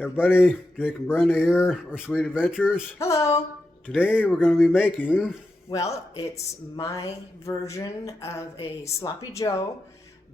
Everybody, Jake and Brenda here, our Sweet Adventures. Hello. Today we're going to be making... Well, it's my version of a Sloppy Joe,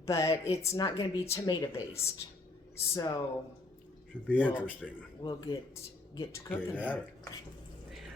but it's not going to be tomato based. So... Should be interesting. We'll get to cooking. Get at it.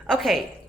Okay,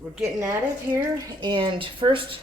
we're getting at it here, and first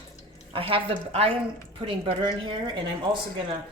I am putting butter in here, and I'm also going to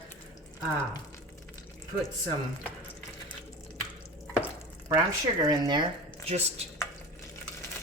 put some brown sugar in there, just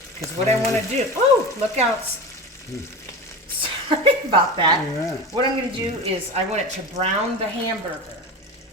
because what I want to do. Oh, look out! Sorry about that. Yeah. What I'm going to do is I want it to brown the hamburger.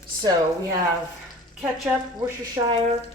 So we have ketchup, Worcestershire,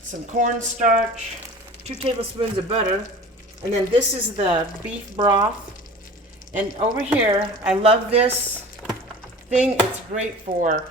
some cornstarch, 2 tablespoons of butter, and then this is the beef broth. And over here, I love this thing. It's great for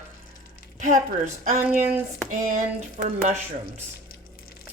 peppers, onions, and for mushrooms.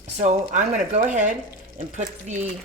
So I'm going to go ahead and put the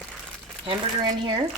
hamburger in here,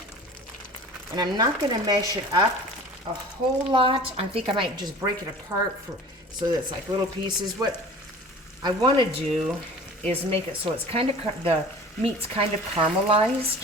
and I'm not going to mash it up a whole lot. I think I might just break it apart so that it's like little pieces. What I want to do is make it so it's kind of, the meat's kind of caramelized.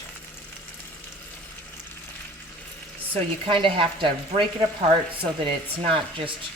So you kind of have to break it apart so that it's not just,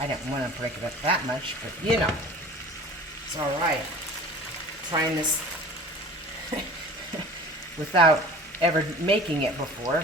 I don't want to break it up that much, but you know, it's all right. Trying this without ever making it before.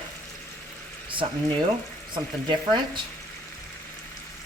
Something new, something different.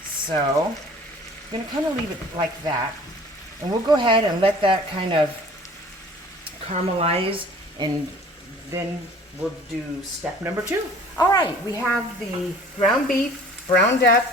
So I'm going to kind of leave it like that. And we'll go ahead and let that kind of caramelize, and then we'll do step number 2. All right, we have the ground beef browned up.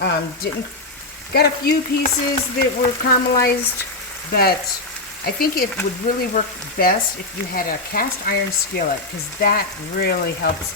Got a few pieces that were caramelized, but I think it would really work best if you had a cast iron skillet, because that really helps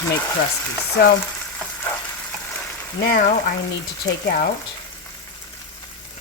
to make crusty. So now I need to take out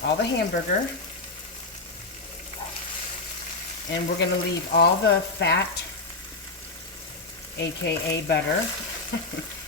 all the hamburger, and we're going to leave all the fat, aka butter,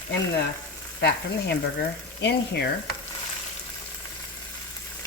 and the fat from the hamburger in here,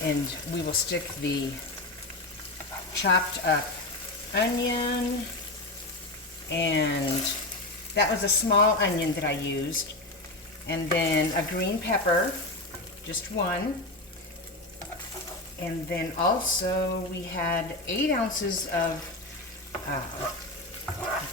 and we will stick the chopped up onion, and that was a small onion that I used, and then a green pepper, just one, and then also we had 8 ounces of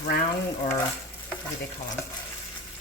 brown, or what do they call them?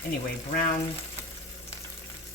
Anyway, brown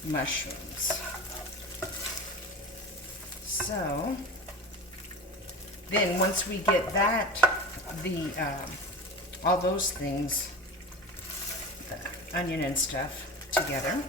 mushrooms. So then once we get that, all those things, the onion and stuff together,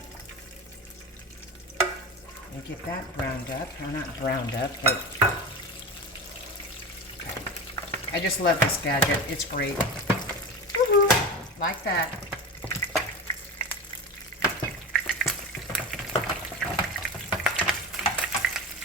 and get that browned up, or not browned up, but okay. I just love this gadget. It's great. Woohoo! Like that.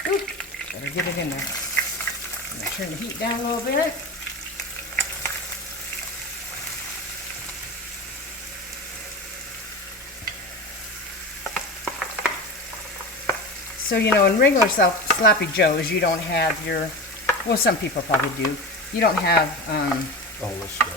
Ooh, better get it in there. I'm going to turn the heat down a little bit. So, you know, in regular Sloppy Joes, you don't have your, well, some people probably do. You don't have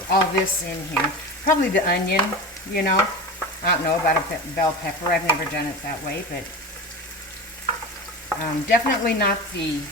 all this in here. Probably the onion, you know. I don't know about a bell pepper. I've never done it that way, but definitely not the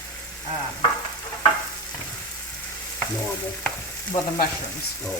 Normal. well, the mushrooms. Oh.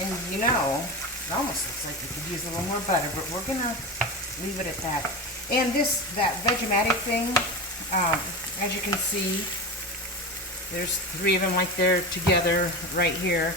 And you know, it almost looks like we could use a little more butter, but we're gonna leave it at that. And that Vegematic thing, as you can see, there's 3 of them like they're together right here.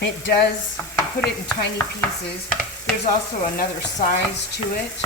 It does put it in tiny pieces. There's also another size to it.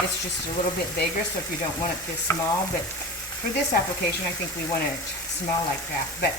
It's just a little bit bigger, so if you don't want it this small, but for this application, I think we want it to smell like that. But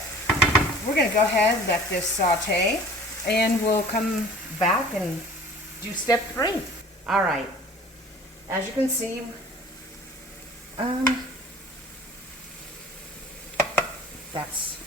we're going to go ahead and let this saute, and we'll come back and do step 3. All right. As you can see, that's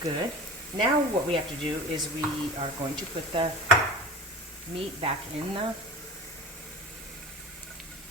good. Now what we have to do is we are going to put the meat back in the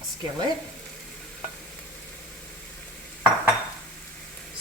skillet.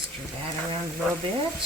Stir that around a little bit.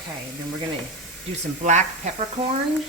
Okay, then we're gonna do some black peppercorn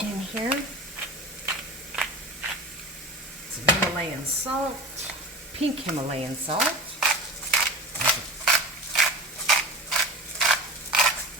in here. Some Himalayan salt, pink Himalayan salt.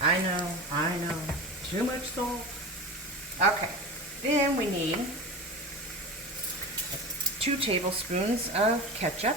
I know, too much salt. Okay, then we need 2 tablespoons of ketchup.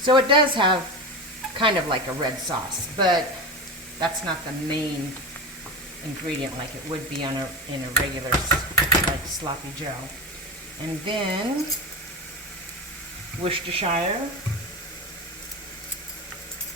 So it does have kind of like a red sauce, but that's not the main ingredient like it would be in a regular like sloppy Joe. And then Worcestershire,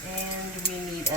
and we need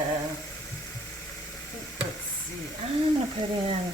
let's see, I'm gonna put in, I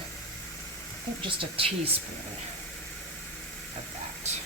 think just a teaspoon of that.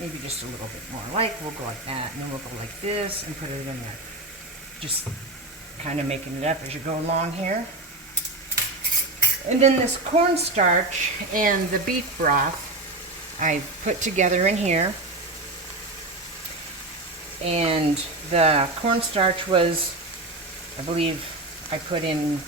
Maybe just a little bit more. We'll go like that, and then we'll go like this and put it in there. Just kind of making it up as you go along here. And then this cornstarch and the beef broth I put together in here. And the cornstarch was, I believe I put in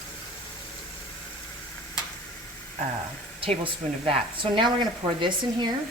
a tablespoon of that. So now we're going to pour this in here.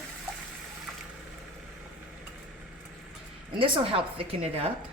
And this will help thicken it up.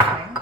Okay.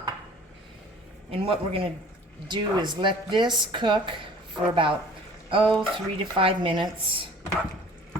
And what we're going to do is let this cook for about, 3 to 5 minutes.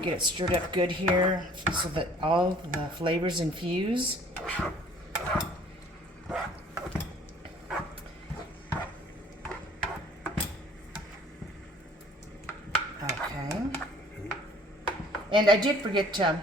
Get it stirred up good here so that all the flavors infuse. Okay. And I did forget to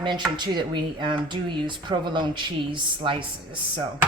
mention too that we do use provolone cheese slices. So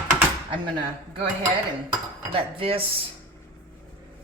I'm gonna go ahead and let this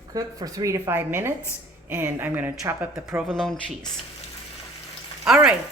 cook for 3 to 5 minutes, and I'm gonna chop up the provolone cheese. All right,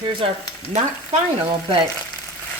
here's our, not final, but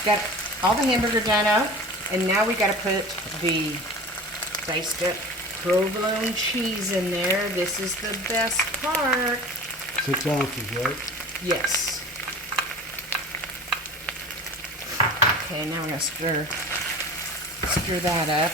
got all the hamburger done up, and now we gotta put the diced up provolone cheese in there. This is the best part. 6 ounces, right? Yes. Okay, now we're gonna stir that up.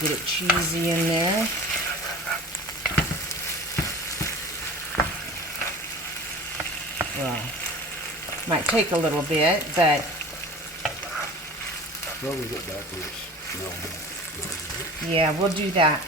Get it cheesy in there. Well, might take a little bit, but Probably get backwards. No. yeah, we'll do that.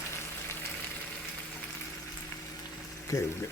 Okay, we'll get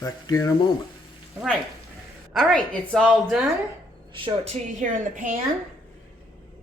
back to you in a moment. All right, it's all done. Show it to you here in the pan.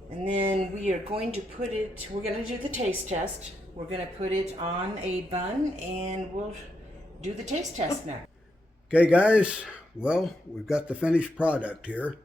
And then we are going to put it, we're going to do the taste test. We're going to put it on a bun, and we'll do the taste test now. Okay, guys. Well, we've got the finished product here.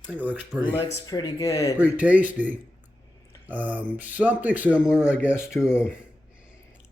I think it looks pretty. Looks pretty good. Pretty tasty. Something similar, I guess, to a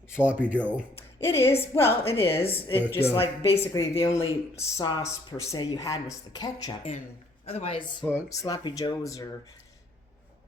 sloppy Joe. It is. Well, it is. It's But, just like basically the only sauce per se you had was the ketchup, and otherwise sloppy joes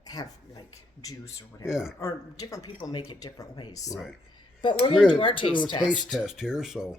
have like juice or whatever. Yeah. Or different people make it different ways. So. Right. But we're going to do our taste test. Taste test here, so.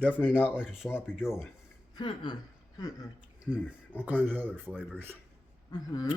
Definitely not like a sloppy Joe. All kinds of other flavors.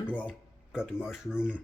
Well, got the mushroom,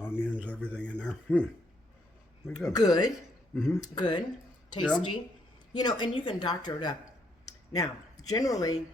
onions, everything in there. Pretty good. Good. Good. Tasty. Yeah. You know, and you can doctor it up. Now, generally,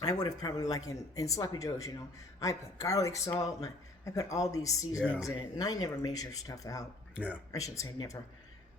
I would have probably, like in sloppy joes, you know, I put garlic salt, and I put all these seasonings in it, and I never measure stuff out. Yeah. I shouldn't say never.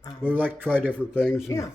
But we like to try different things. And,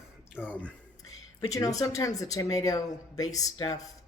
but you know, sometimes the tomato-based stuff,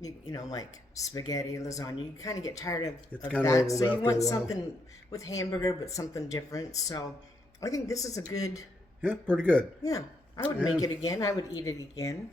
you know, like spaghetti, lasagna, you kind of get tired of that. So you want something with hamburger, but something different. So I think this is a good. Yeah, pretty good. Yeah, I would make it again. I would eat it again.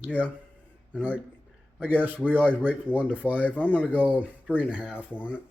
Yeah, and I guess we always rate from 1 to 5. I'm going to go 3.5 on it.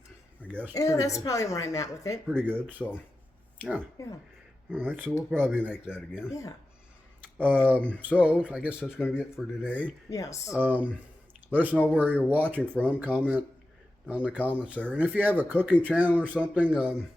I guess. Yeah, Pretty that's good. probably where I'm at with it. Pretty good. So, yeah. Yeah. All right. So we'll probably make that again. Yeah. So I guess that's going to be it for today. Yes. Let us know where you're watching from. Comment on the comments there. And if you have a cooking channel or something,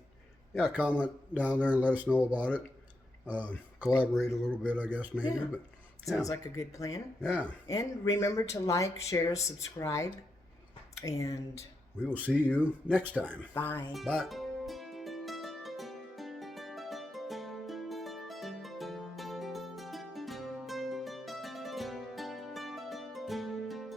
yeah, comment down there and let us know about it. Collaborate a little bit, I guess, maybe. Yeah. But Sounds like a good plan. yeah. And remember to like, share, subscribe, and We will see you next time. bye. Bye.